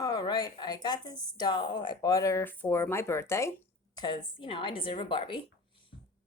All right, I got this doll. I bought her for my birthday because, I deserve a Barbie.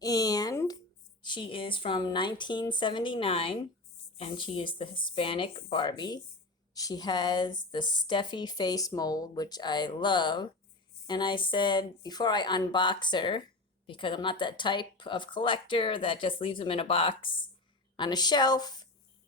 And she is from 1979 and she is the Hispanic Barbie. She has the Steffi face mold, which I love. And I said before I unbox her, because I'm not that type of collector that just leaves them in a box on a shelf,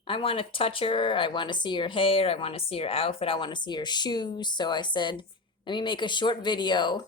I want to touch her. I want to see her hair. I want to see her outfit. I want to see her shoes. So I said, let me make a short video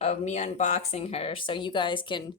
of me unboxing her so you guys can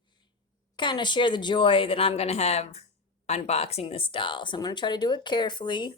kind of share the joy that I'm going to have unboxing this doll. So I'm going to try to do it carefully.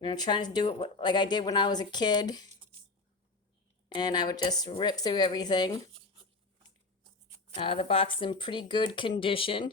I'm going to try to do it like I did when I was a kid. And I would just rip through everything. The box is in pretty good condition.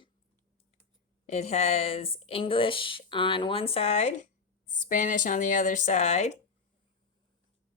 It has English on one side, Spanish on the other side.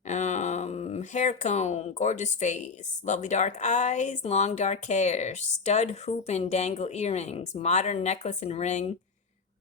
Hair comb, gorgeous face, lovely dark eyes, long dark hair, stud hoop and dangle earrings, modern necklace and ring,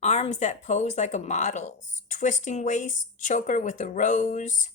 arms that pose like a model's, twisting waist, choker with a rose,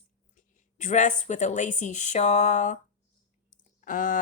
dress with a lacy shawl,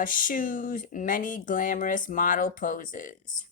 shoes, many glamorous model poses.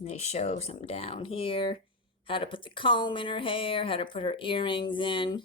And they show some down here, how to put the comb in her hair, how to put her earrings in.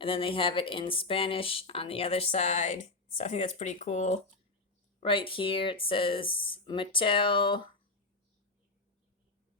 And then they have it in Spanish on the other side. So I think that's pretty cool. Right here it says Mattel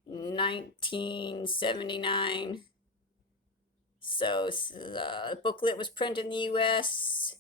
1979. So the booklet was printed in the US.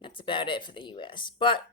That's about it for the US. But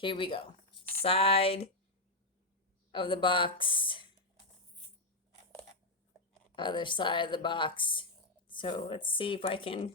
here we go. Side of the box. Other side of the box. So let's see if I can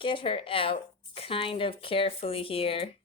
get her out kind of carefully here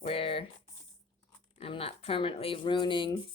where I'm not permanently ruining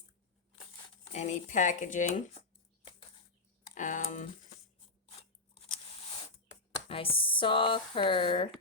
any packaging. I saw her, I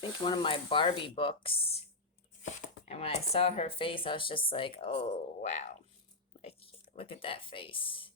think one of my Barbie books, and when I saw her face, I was just like, oh wow, like look at that face.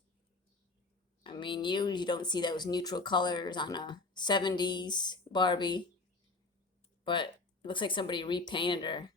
I mean, you don't see those neutral colors on a 70s Barbie, but it looks like somebody repainted her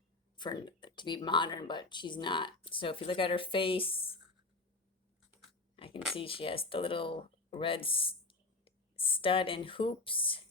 to be modern, but she's not. So if you look at her face, I can see she has the little red stud and hoops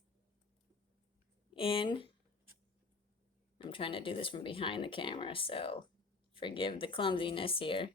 in. I'm trying to do this from behind the camera, so forgive the clumsiness here.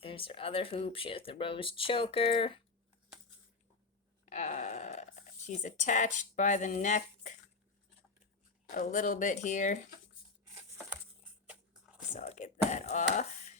There's her other hoop. She has the rose choker. She's attached by the neck a little bit here. So I'll get that off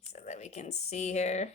so that we can see her.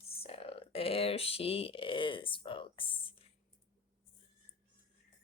So there she is, folks.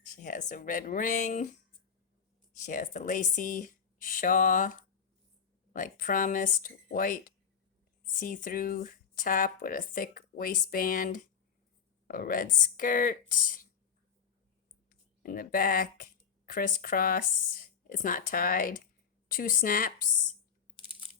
She has a red ring. She has the lacy shawl, like promised, white see-through top with a thick waistband, a red skirt in the back, crisscross, it's not tied, 2 snaps,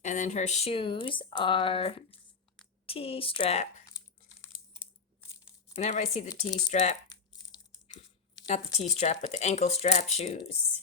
and then her shoes are T-strap. Whenever I see the T-strap, not the T-strap, but the ankle strap shoes,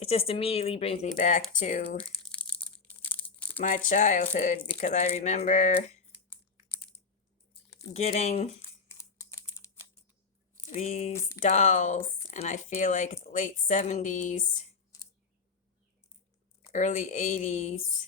it just immediately brings me back to my childhood, because I remember getting these dolls, and I feel like the late 70s, early 80s,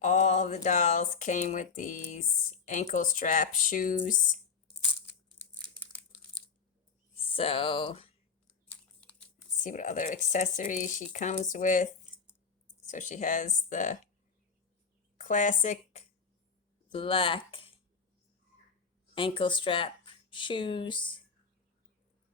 all the dolls came with these ankle strap shoes. So let's see what other accessories she comes with. So she has the classic black ankle strap shoes.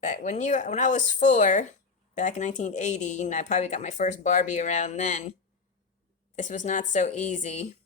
But when I was 4, back in 1980, and I probably got my first Barbie around then, this was not so easy,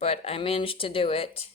but I managed to do it.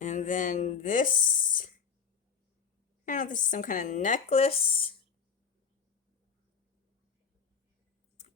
And then this, I don't know, this is some kind of necklace.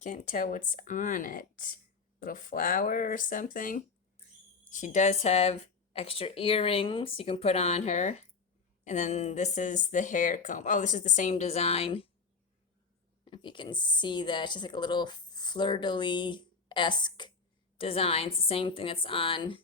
Can't tell what's on it. Little flower or something. She does have extra earrings you can put on her. And then this is the hair comb. Oh, this is the same design. If you can see that, it's just like a little fleur-de-lis-esque design. It's the same thing that's on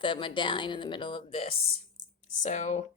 the medallion in the middle of this. So,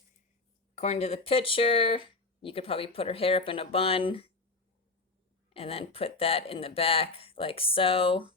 according to the picture, you could probably put her hair up in a bun and then put that in the back like so.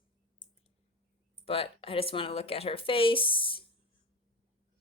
But I just want to look at her face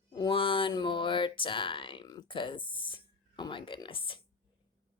one more time because, oh my goodness.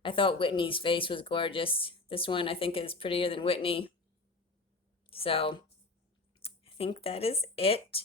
I thought Whitney's face was gorgeous. This one I think is prettier than Whitney. So I think that is it.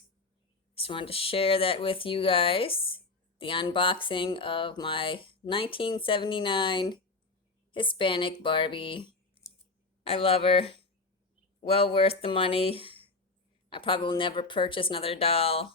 Just wanted to share that with you guys. The unboxing of my 1979 Hispanic Barbie. I love her. Well worth the money. I probably will never purchase another doll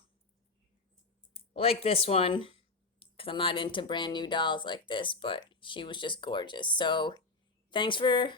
like this one because I'm not into brand new dolls like this, but she was just gorgeous. So thanks for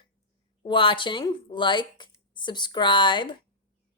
watching. Like, subscribe,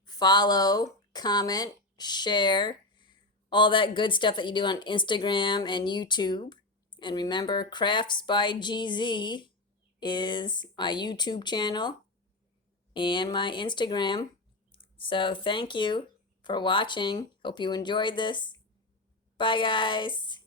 follow, comment, share, all that good stuff that you do on Instagram and YouTube. And remember, Crafts by GZ is my YouTube channel and my Instagram. So thank you for watching. Hope you enjoyed this. Bye, guys.